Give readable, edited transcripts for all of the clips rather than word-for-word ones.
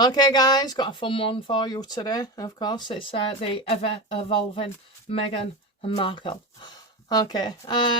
Okay guys, got a fun one for you today. Of course, it's the ever-evolving Meghan and Markle. Okay,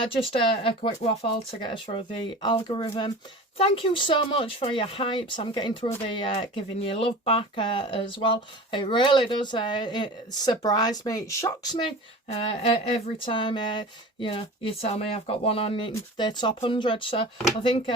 just a quick waffle to get us through the algorithm. Thank you so much for your hypes. I'm getting through the giving you love back as well. It really does it surprise me. It shocks me every time you tell me I've got one on the top 100. So I think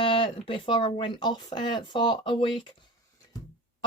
before I went off for a week,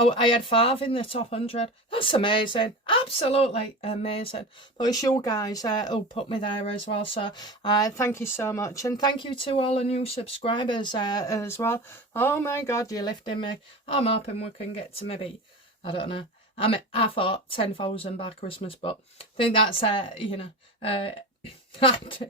I had 5 in the top 100. That's amazing. Absolutely amazing. But it's you guys who put me there as well. So thank you so much. And thank you to all the new subscribers as well. Oh my God, you're lifting me. I'm hoping we can get to maybe, I don't know. I thought 10,000 by Christmas, but I think that's,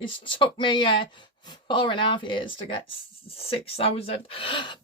it's took me 4.5 years to get 6,000.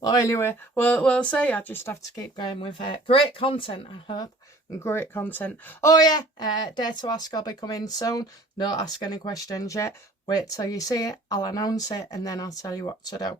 Well, anyway, we'll see. I just have to keep going with great content, I hope. Great content. Oh yeah, Dare to Ask will be coming soon. Don't ask any questions yet. Wait till you see it. I'll announce it and then I'll tell you what to do.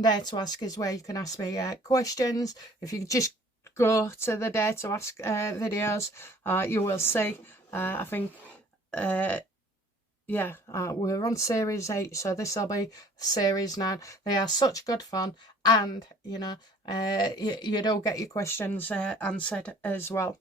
Dare to Ask is where you can ask me questions. If you just go to the Dare to Ask videos, you will see. I think we're on series 8, so this will be series 9. They are such good fun, and you do get your questions answered as well.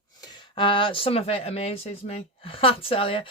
Some of it amazes me, I tell you,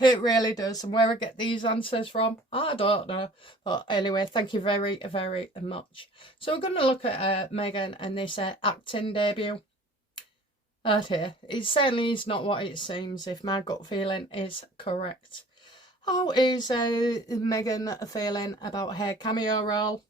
it really does. And where I get these answers from, I don't know. But anyway, thank you very, very much. So we're going to look at Meghan and this acting debut. Oh dear, it certainly is not what it seems, if my gut feeling is correct. How is Meghan feeling about her cameo role?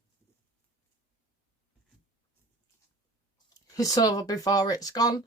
It's over before it's gone.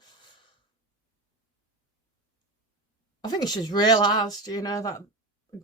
I think she's realised, that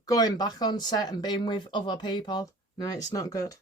going back on set and being with other people, no, it's not good.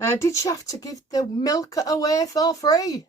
Did she have to give the milk away for free?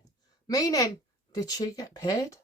Meaning, did she get paid?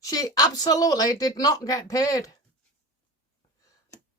She absolutely did not get paid.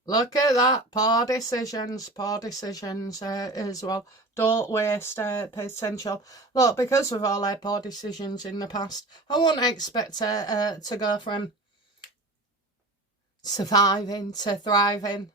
Look at that. Poor decisions as well. Don't waste potential. Look, because of all her poor decisions in the past, I wouldn't expect her to go from surviving to thriving.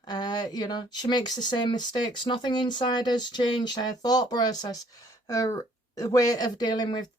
She makes the same mistakes. Nothing inside has changed. Her thought process, her way of dealing with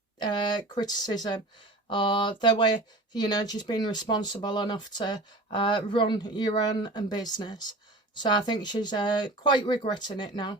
criticism, or the way, just being responsible enough to run your own business. So I think she's quite regretting it now.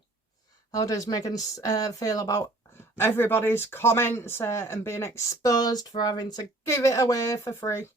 How does Meghan feel about everybody's comments and being exposed for having to give it away for free?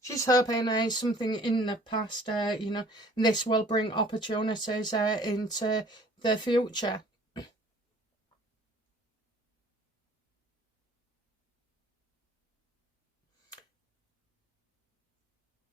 She's hoping something in the past, this will bring opportunities into the future.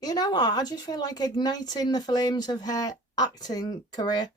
You know what? I just feel like igniting the flames of her acting career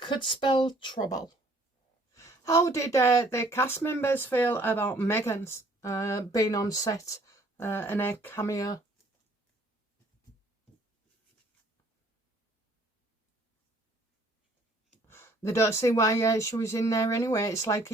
could spell trouble. How did the cast members feel about Meghan's being on set and her cameo? They don't see why she was in there anyway. It's like,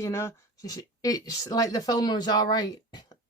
it's like the film was all right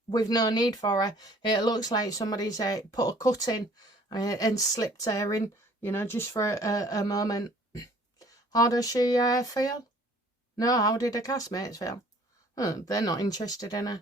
with no need for her. It looks like somebody's put a cut in and slipped her in, just for a moment. How does she feel? No, how did her castmates feel? Oh, they're not interested in her.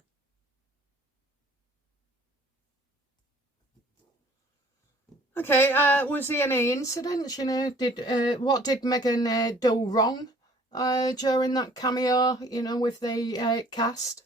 Okay, was there any incidents, what did Meghan do wrong during that cameo, with the cast?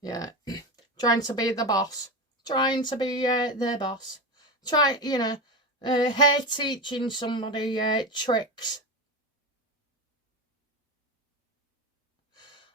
Yeah, trying to be the boss. Trying to be their boss. Her teaching somebody tricks.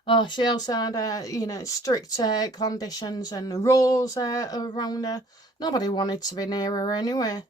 Oh, she also had, strict conditions and rules around her. Nobody wanted to be near her anyway.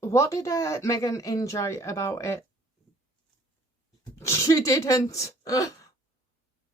What did Meghan enjoy about it? She didn't.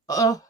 Oh.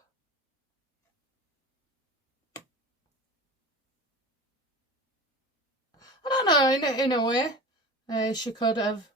I don't know, in a way, she could have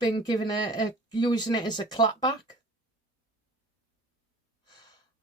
been giving using it as a clapback.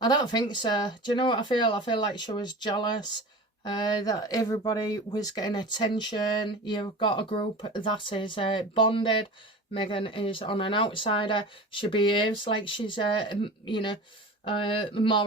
I don't think so. Do you know what I feel? I feel like she was jealous that everybody was getting attention. You've got a group that is bonded. Megan is on an outsider. She behaves like she's, more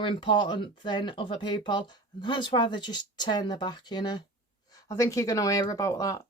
important than other people. And that's why they just turn their back, I think you're going to hear about that.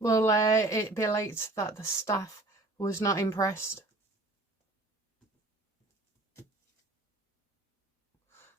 Will it be late that the staff was not impressed?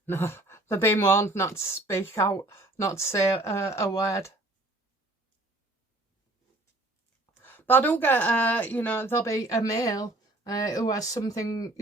No, they've been warned not to speak out, not to say a word. But I do get, there'll be a male who has something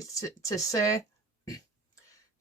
to say,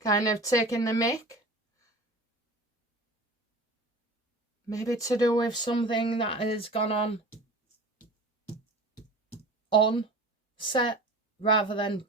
kind of taking the mic. Maybe to do with something that has gone on set rather than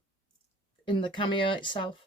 in the cameo itself.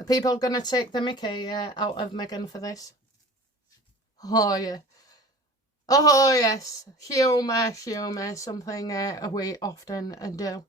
Are people going to take the mickey out of Megan for this? Oh, yeah. Oh, yes. Humour, something we often do.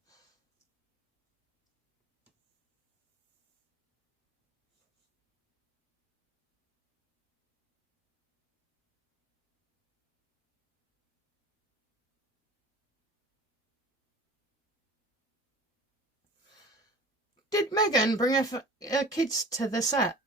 Did Megan bring her kids to the set?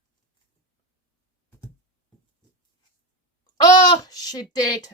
Oh, she did.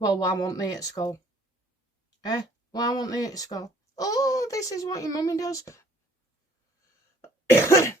Well, why wasn't they at school? Why wasn't they at school? Oh, this is what your mummy does. In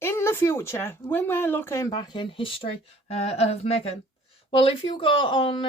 the future, when we're looking back in history of Megan, well, if you go on,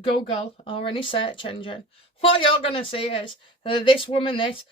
Google or any search engine, what you're going to see is this woman this.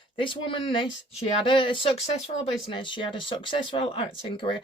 She had a successful business. She had a successful acting career.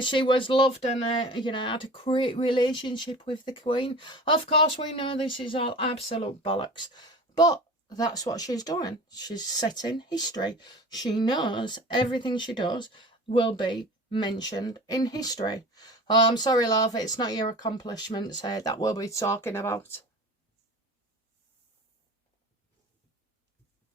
She was loved and, had a great relationship with the Queen. Of course, we know this is all absolute bollocks. But that's what she's doing. She's setting history. She knows everything she does will be mentioned in history. Oh, I'm sorry, love, it's not your accomplishments that we'll be talking about.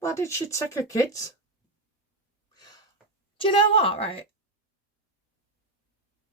Why did she take her kids? Do you know what, right?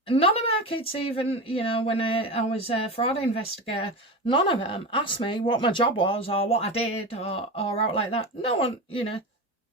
None of my kids even, when I was a fraud investigator, none of them asked me what my job was or what I did or out like that. No one,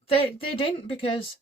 they didn't, because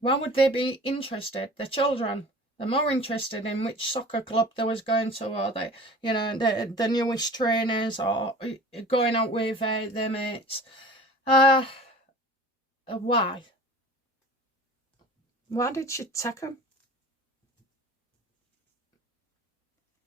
why would they be interested? The children, they're more interested in which soccer club they was going to, or the newest trainers, or going out with their mates. Why? Why did she take them?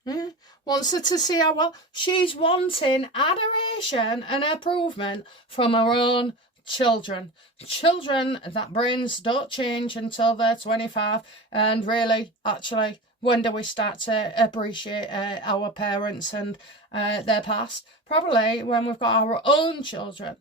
Yeah. Wants her to see how well she's wanting adoration and improvement from her own children. Children that brains don't change until they're 25. And really, actually, when do we start to appreciate our parents and their past? Probably when we've got our own children.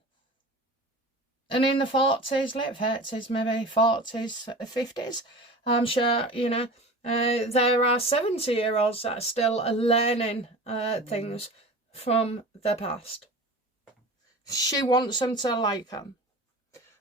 And in the 40s, late 30s, maybe 40s, 50s, I'm sure, there are 70-year-olds that are still learning things from the past. She wants them to like them.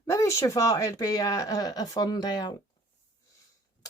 Maybe she thought it'd be a fun day out.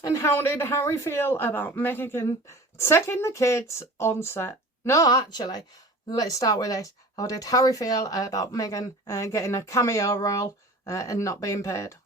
And how did Harry feel about Megan taking the kids on set? No, actually, let's start with this. How did Harry feel about Megan getting a cameo role and not being paid?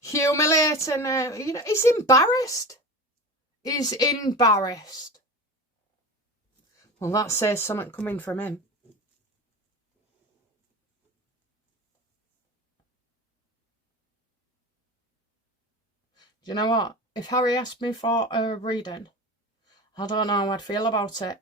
Humiliating. He's embarrassed. He's embarrassed. Well, that says something coming from him. Do you know what? If Harry asked me for a reading, I don't know how I'd feel about it.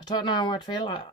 I don't know how I'd feel like,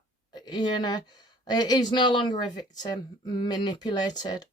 he's no longer a victim, manipulated.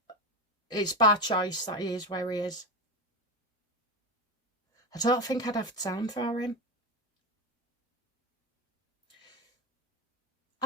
It's by choice that he is where he is. I don't think I'd have time for him.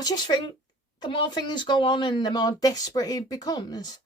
I just think the more things go on and the more desperate he becomes.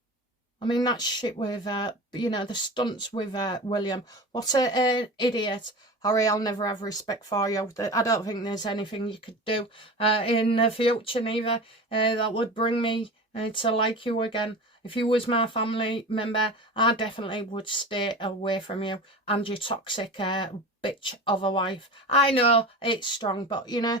I mean, that shit with, you know, the stunts with William. What an idiot. Harry, I'll never have respect for you. I don't think there's anything you could do in the future neither that would bring me to like you again. If you was my family member, I definitely would stay away from you and your toxic bitch of a wife. I know it's strong, but, you know,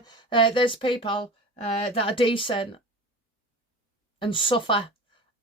there's people that are decent and suffer.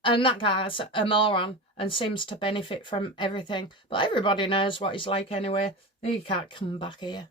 And that guy's a moron and seems to benefit from everything. But everybody knows what he's like anyway. He can't come back here.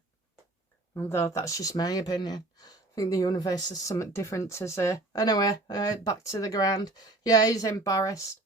Although that's just my opinion. I think the universe is something different to say. Anyway, back to the ground. Yeah, he's embarrassed.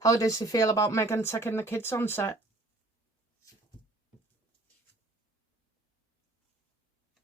How does he feel about Megan taking the kids on set?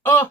Oh,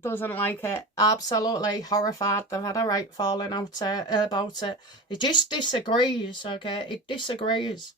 doesn't like it. Absolutely horrified. They've had a right falling out about it. He just disagrees, okay? He disagrees.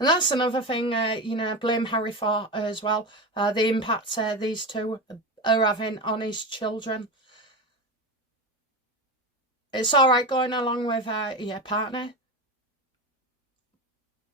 And that's another thing, you know, I blame Harry for as well. The impact these two are having on his children. It's all right going along with your partner,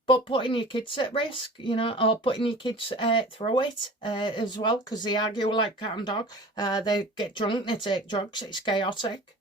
but putting your kids at risk, you know, or putting your kids through it as well, because they argue like cat and dog. They get drunk, they take drugs, it's chaotic.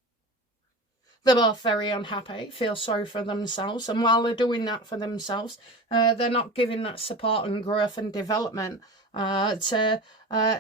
They're both very unhappy, feel sorry for themselves, and while they're doing that for themselves, they're not giving that support and growth and development to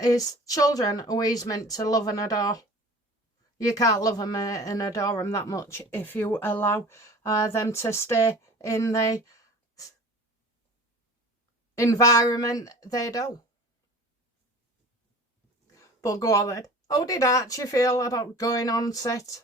his children, who he's meant to love and adore. You can't love them and adore them that much if you allow them to stay in the environment they do. But go on then. How did Archie feel about going on set?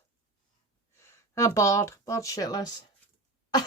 Bored shitless. He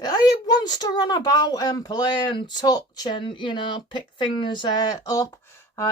wants to run about and play and touch and, you know, pick things up.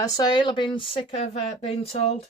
So he'll have been sick of being told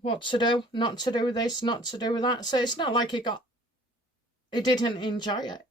what to do, not to do this, not to do that. So it's not like he didn't enjoy it.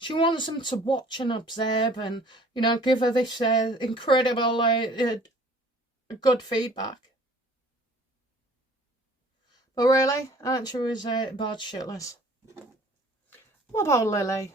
She wants them to watch and observe and, you know, give her this incredible good feedback. But really, Archie was bored shitless. What about Lily?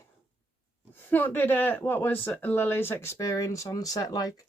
What was Lily's experience on set like?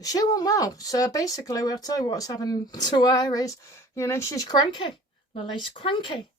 She went well. So basically, we'll tell you what's happened to her is, you know, she's cranky. Lily's cranky.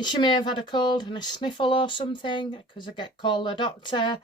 She may have had a cold and a sniffle or something, because I get called the doctor.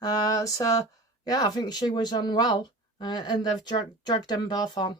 So, yeah, I think she was unwell, and they've dragged them both on.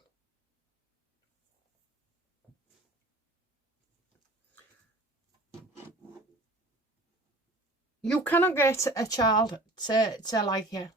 You cannot get a child to like you.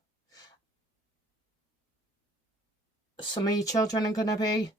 Some of your children are going to be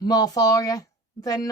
more for you than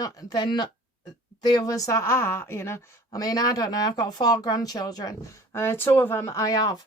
the others that are, you know. I mean, I don't know, I've got 4 grandchildren. 2 of them I have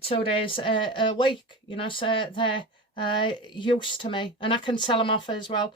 2 days a week, you know, so they're used to me. And I can tell them off as well,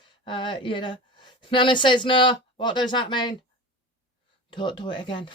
you know. Nana says, no, what does that mean? Don't do it again.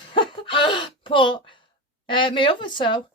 But my other 2,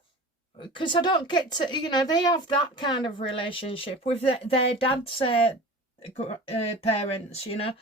because I don't get to, you know, they have that kind of relationship with their dad's parents, you know.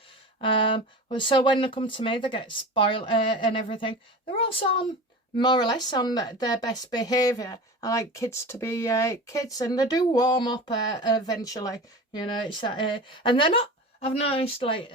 So when they come to me, they get spoiled and everything. They're also on, more or less, on their best behaviour. I like kids to be kids, and they do warm up eventually, you know. It's and they're not, I've noticed, like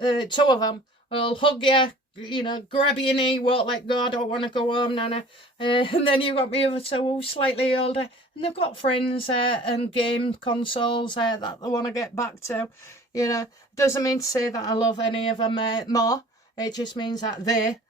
2 of them will hug you, you know, grab your knee, won't let go, I don't want to go home, Nana. And then you've got the other 2 who are slightly older, and they've got friends and game consoles that they want to get back to. You know, doesn't mean to say that I love any of them more. It just means that they,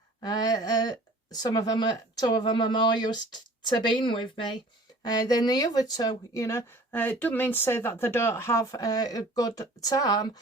some of them, 2 of them are more used to being with me than the other 2, you know. It doesn't mean to say that they don't have a good time,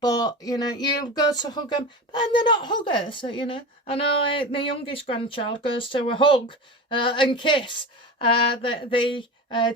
but, you know, you go to hug them, and they're not huggers, you know. I know my youngest grandchild goes to a hug and kiss, the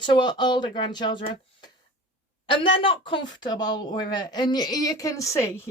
two older grandchildren, and they're not comfortable with it, and you can see,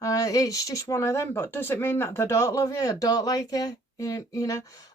it's just one of them. But does it mean that they don't love you or don't like you?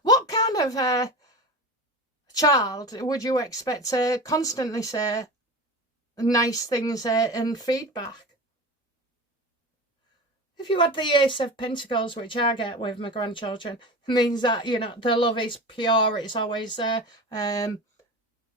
What kind of child would you expect to constantly say nice things and feedback? If you had the Ace of Pentacles, which I get with my grandchildren, it means that, the love is pure. It's always the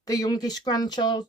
youngest grandchild.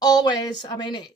Always, I mean,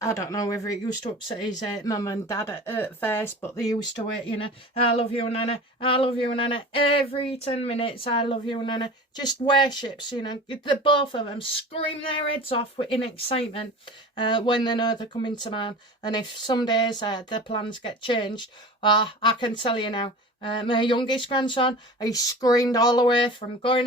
I don't know whether it used to upset his mum and dad at first, but they used to it, I love you, Nana, I love you, Nana, every 10 minutes, I love you, Nana, just worships, the both of them scream their heads off in excitement when they know they're coming to man. And if some days their plans get changed, I can tell you now, my youngest grandson, he screamed all the way from going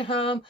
home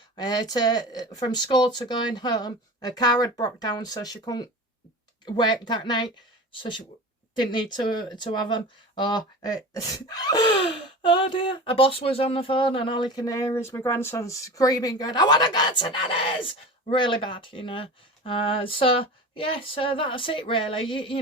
from school to going home. Her car had broke down, so she couldn't work that night, so she didn't need to have him. Oh dear. A boss was on the phone, and all he can hear is my grandson screaming, going, I want to go to Nana's! Really bad, so that's it, really.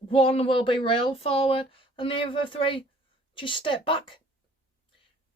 One will be real forward, and the other three just step back.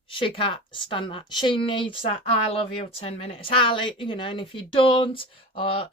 She can't stand that. She needs that I love you 10 minutes. And if you don't, or,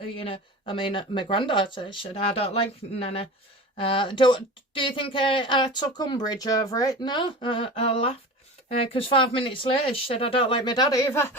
my granddaughter said, I don't like Nana. Do you think I took umbrage over it? No, I laughed. Because 5 minutes later, she said, I don't like my dad either.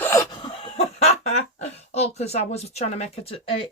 All because I was trying to make her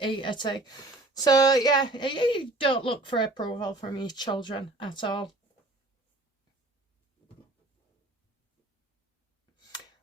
eat a tea. So, yeah, you don't look for approval from your children at all.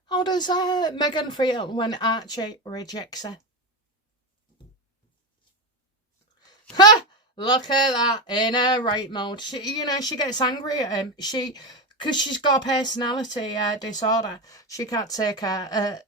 How does Megan feel when Archie rejects her? Ha! Look at that, in her right mode. She gets angry at him. Because she's got a personality disorder. She can't take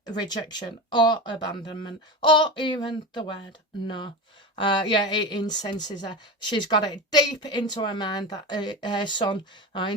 rejection or abandonment or even the word no. It incenses her. She's got it deep into her mind that her son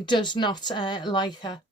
does not like her.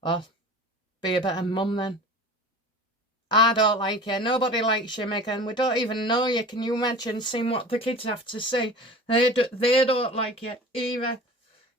Oh, be a better mum then. I don't like you. Nobody likes you, Megan. We don't even know you. Can you imagine seeing what the kids have to see? They don't like you either.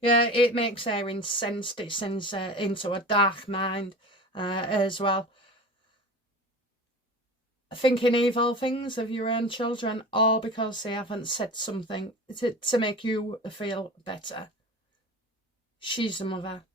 Yeah, it makes her incensed. It sends her into a dark mind as well. Thinking evil things of your own children, all because they haven't said something to make you feel better. She's the mother.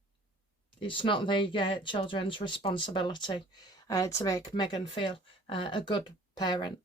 It's not the children's responsibility to make Megan feel a good parent.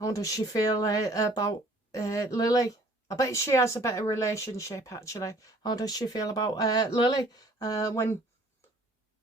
How does she feel about Lily? I bet she has a better relationship, actually. How does she feel about Lily when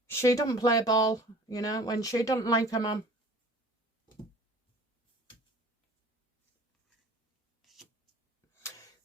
she doesn't play ball, when she doesn't like her mum?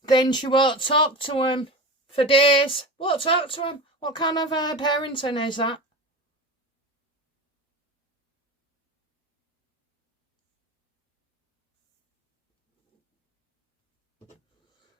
Then she won't talk to him for days. Won't talk to him. What kind of parenting is that?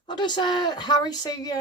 How does Harry see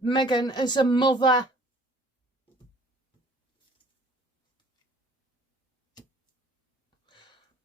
Megan as a mother?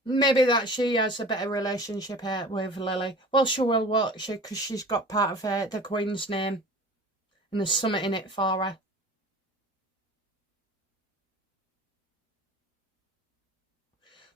Maybe that she has a better relationship with Lily. Well, she will, won't she? Because she's got part of the Queen's name. And there's something in it for her.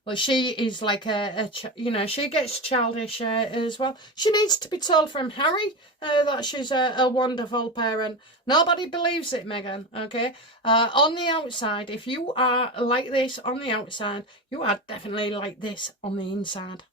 Well, she is like she gets childish as well. She needs to be told from Harry that she's a wonderful parent. Nobody believes it, Megan, okay? On the outside, if you are like this on the outside, you are definitely like this on the inside.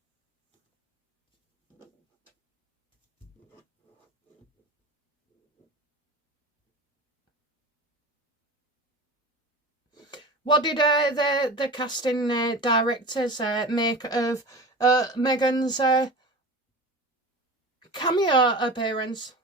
What did the casting directors make of Megan's cameo appearance?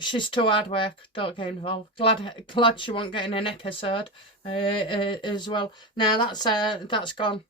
She's too hard work. Don't get involved. Glad she won't get in an episode as well. Now that's gone.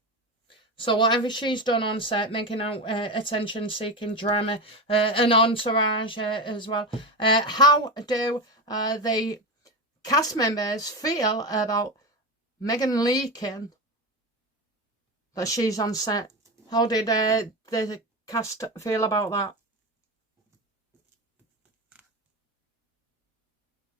So whatever she's done on set, making out attention-seeking drama, an entourage as well. How do the cast members feel about Megan leaking that she's on set? How did the cast feel about that?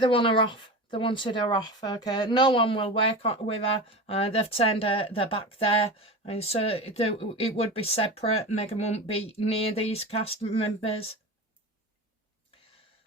They want her off. They wanted her off. Okay, no one will work with her. They've turned their back there. So it would be separate. Megan won't be near these cast members.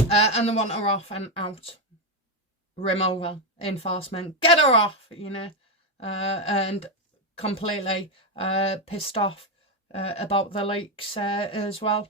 And they want her off and out. Removal, enforcement. Get her off, you know. And completely pissed off about the leaks as well.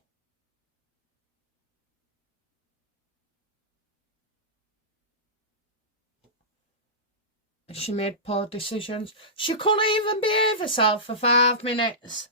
She made poor decisions. She couldn't even behave herself for 5 minutes.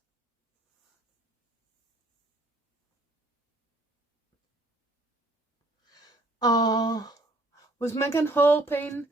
Was Megan hoping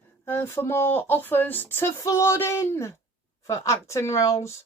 for more offers to flood in for acting roles?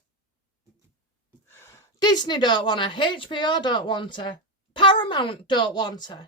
Disney don't want her. HBO don't want her. Paramount don't want her.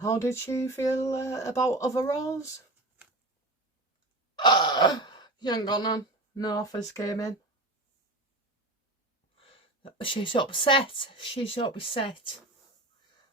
How did she feel about other roles? You ain't got none. No offers came in. She's upset. She's upset.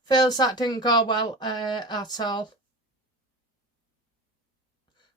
Feels that didn't go well at all.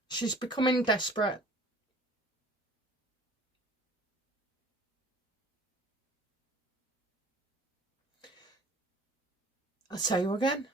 She's becoming desperate. I'll tell you again.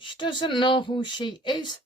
She doesn't know who she is.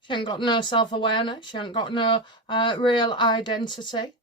She ain't got no self-awareness. She ain't got no real identity.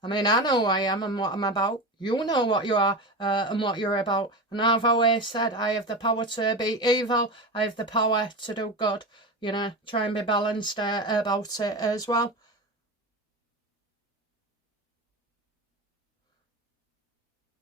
I mean, I know who I am and what I'm about. You know what you are and what you're about. And I've always said I have the power to be evil. I have the power to do good. You know, try and be balanced about it as well.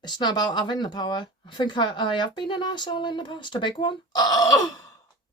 It's not about having the power. I think I have been an asshole in the past, a big one.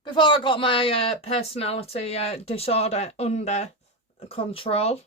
Before I got my personality disorder under control.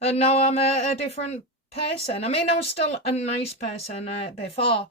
And now I'm a different person. I mean, I was still a nice person before,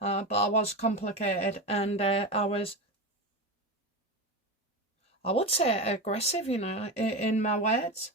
but I was complicated and I would say aggressive, you know, in my words.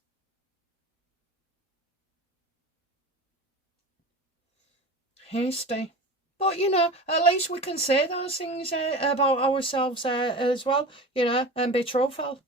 Hasty. But, you know, at least we can say those things about ourselves as well, you know, and be truthful.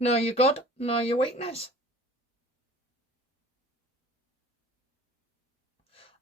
Know your good, know your weakness.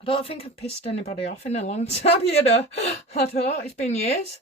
I don't think I've pissed anybody off in a long time, you know. I don't know, it's been years.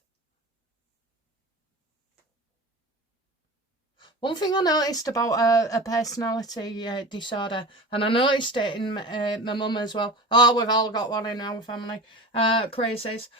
One thing I noticed about a personality disorder, and I noticed it in my mum as well. Oh, we've all got one in our family. Crazies.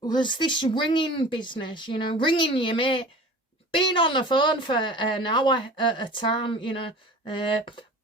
Was this ringing business, you know, ringing your mate, being on the phone for an hour at a time, you know,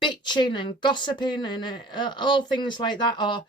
bitching and gossiping and all things like that. Or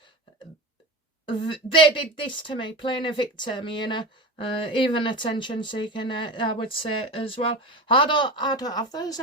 they did this to me, playing a victim, you know. Even attention seeking, I would say as well. I don't have those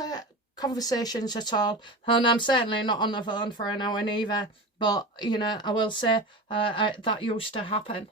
conversations at all, and I'm certainly not on the phone for an hour neither. But you know, I will say that used to happen.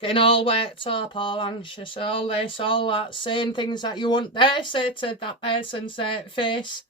Getting all worked up, all anxious, all this, all that, saying things that you wouldn't dare say to that person's face.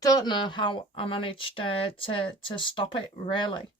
Don't know how I managed to stop it, really.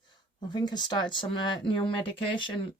I think I started some new medication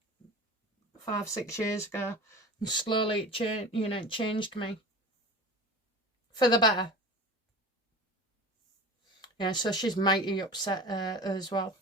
5-6 years ago, and slowly it changed me for the better. Yeah, so she's mighty upset as well.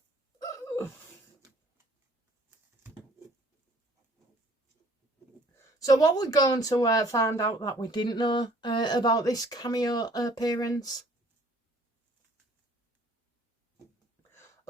So what we're going to find out that we didn't know about this cameo appearance.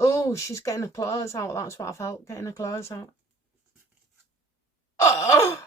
Oh, she's getting her clothes out. That's what I felt, getting her clothes out.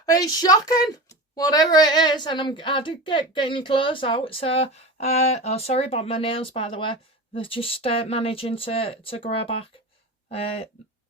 It's shocking, whatever it is. And I did getting your clothes out. So, oh, sorry about my nails, by the way. They're just managing to grow back. I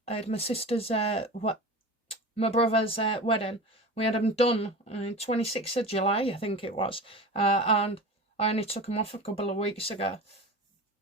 had my sister's, my brother's wedding. We had them done on 26th of July, I think it was. And I only took them off a couple of weeks ago.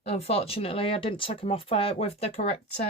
Unfortunately, I didn't take them off with the correct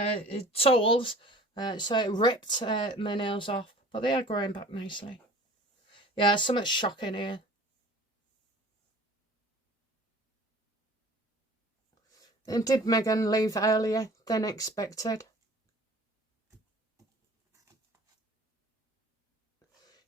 tools. So it ripped my nails off. But they are growing back nicely. Yeah, something shocking here. And did Megan leave earlier than expected?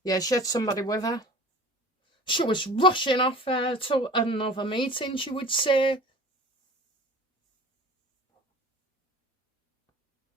Yeah, she had somebody with her. She was rushing off to another meeting, she would say.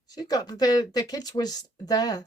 She got the kids was there.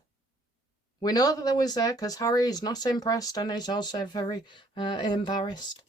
We know that they was there because Harry is not impressed and is also very embarrassed.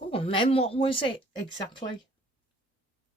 Oh, and then what was it exactly?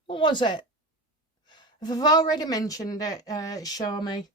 What was it? If I've already mentioned it, show me.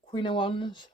Queen of Wands.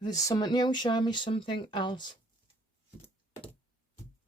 If there's something new, show me something else.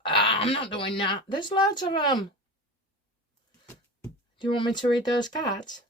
I'm not doing that. There's loads of them. Do you want me to read those cards?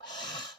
Ha!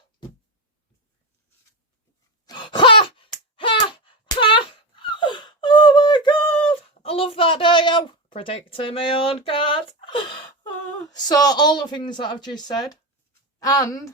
Ha! Ha! Oh my god! I love that, don't you? Predicting my own card. So, all the things that I've just said. And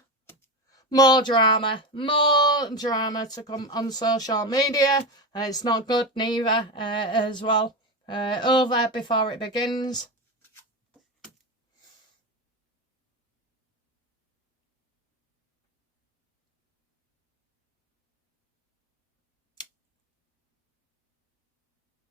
more drama to come on social media. It's not good neither as well. Over before it begins.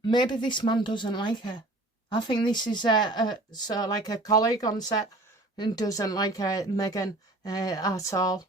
Maybe this man doesn't like her. I think this is so like a colleague on set and doesn't like Megan at all.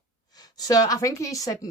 So I think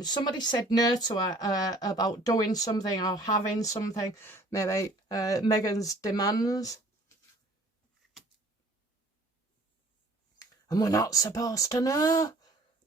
somebody said no to her about doing something or having something. Maybe Megan's demands. And we're not supposed to know.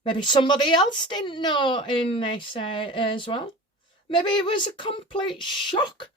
Maybe somebody else didn't know in this as well. Maybe it was a complete shock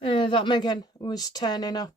that Megan was turning up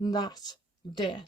that day.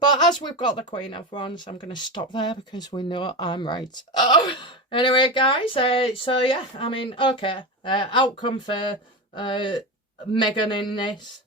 But as we've got the Queen of Wands, I'm going to stop there because we know I'm right. Oh, anyway, guys, so yeah, I mean, okay, outcome for Megan in this.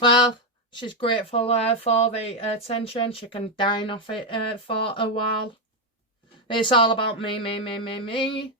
Well, she's grateful for the attention. She can dine off it for a while. It's all about me.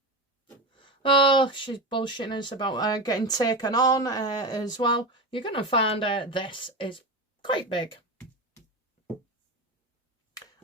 Oh, she's bullshitting us about getting taken on as well. You're going to find this is quite big.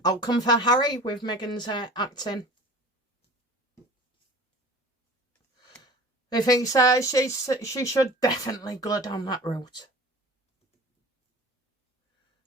Outcome for Harry with Megan's acting. He thinks she should definitely go down that route.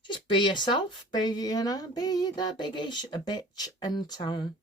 Just be yourself. Be the biggest bitch in town.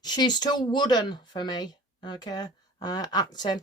She's too wooden for me, okay, acting.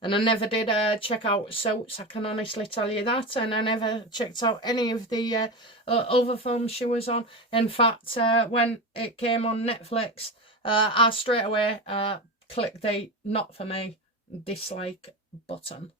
And I never did check out Suits, I can honestly tell you that. And I never checked out any of the other films she was on. In fact, when it came on Netflix, I straight away clicked the not for me dislike button.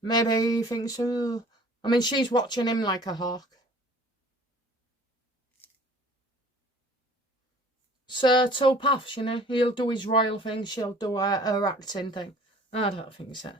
Maybe he thinks, oh, I mean, she's watching him like a hawk. So, telepaths, you know, he'll do his royal thing, she'll do her acting thing. I don't think so.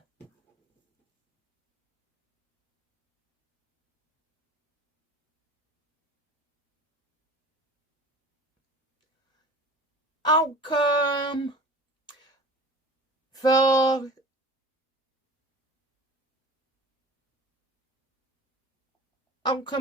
Outcome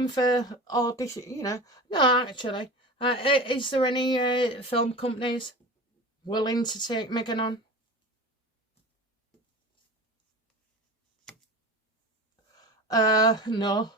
for audition, you know. No, actually. Is there any film companies willing to take Megan on? No.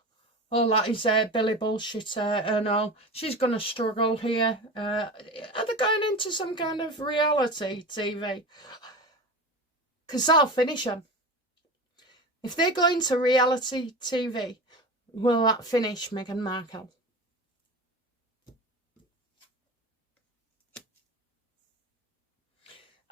all that is Billy bullshitter and all. She's going to struggle here. Are they going into some kind of reality TV? Because I'll finish them. If they go into reality TV, will that finish Meghan Markle?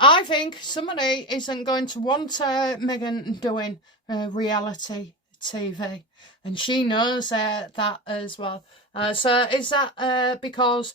I think somebody isn't going to want Meghan doing reality TV, and she knows that as well. So is that because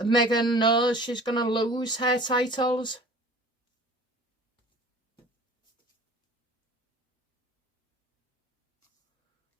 Meghan knows she's going to lose her titles?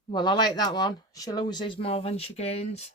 Well, I like that one. She loses more than she gains.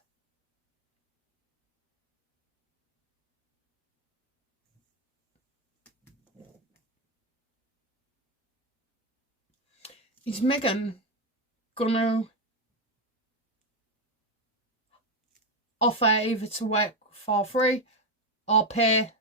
Is Meghan gonna offer either to work for free or pay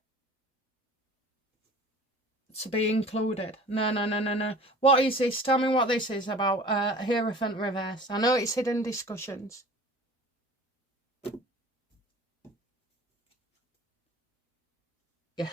to be included? No. What is this? Tell me what this is about. Hierophant reverse. I know it's hidden discussions. Yeah.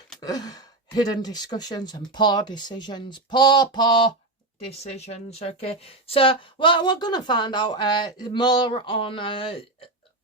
Hidden discussions and poor decisions. Poor decisions. Okay. So, well, we're going to find out more on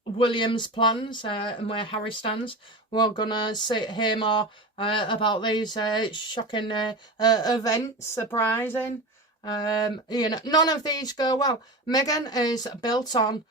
William's plans and where Harry stands. We're gonna hear more about these shocking events, surprising. You know, none of these go well. Meghan is built on,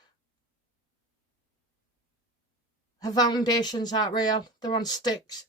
her foundations aren't real, they're on sticks.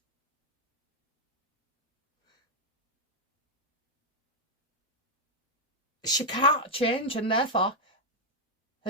She can't change, and therefore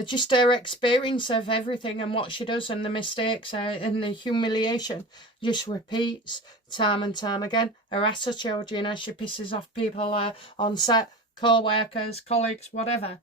just her experience of everything and what she does and the mistakes and the humiliation just repeats time and time again. Her attitude, you know, she pisses off people on set, co-workers, colleagues, whatever.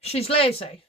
She's lazy.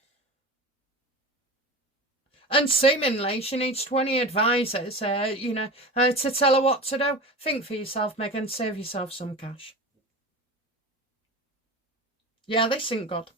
And seemingly she needs 20 advisors, you know, to tell her what to do. Think for yourself, Meghan. Save yourself some cash. Yeah, this ain't good.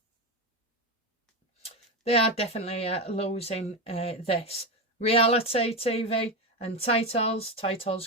They are definitely losing this. Reality TV and titles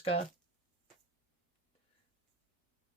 go.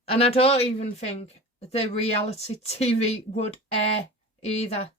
And I don't even think the reality TV would air either.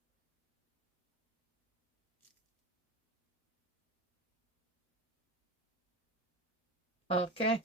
Okay.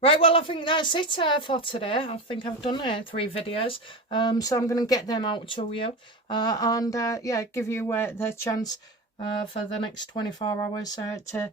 Right, well, I think that's it for today. I think I've done 3 videos. So I'm going to get them out to you. And yeah, give you the chance for the next 24 hours to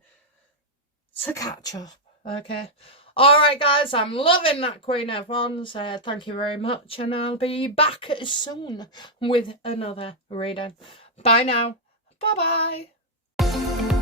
catch up. Okay. All right, guys, I'm loving that Queen of Wands. Thank you very much. And I'll be back soon with another reading. Bye now. Bye-bye.